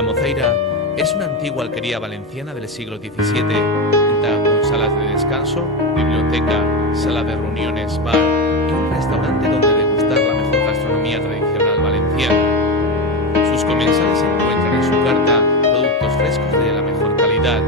La Moceira es una antigua alquería valenciana del siglo XVII, cuenta con salas de descanso, biblioteca, sala de reuniones, bar y un restaurante donde degustar la mejor gastronomía tradicional valenciana. Sus comensales encuentran en su carta productos frescos de la mejor calidad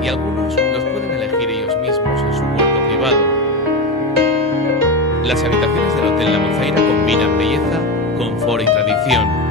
y algunos los pueden elegir ellos mismos en su huerto privado. Las habitaciones del Hotel La Moceira combinan belleza, confort y tradición.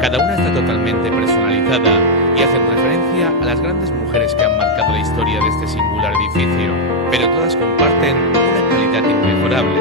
Cada una está totalmente personalizada y hacen referencia a las grandes mujeres que han marcado la historia de este singular edificio, pero todas comparten una calidad inmejorable.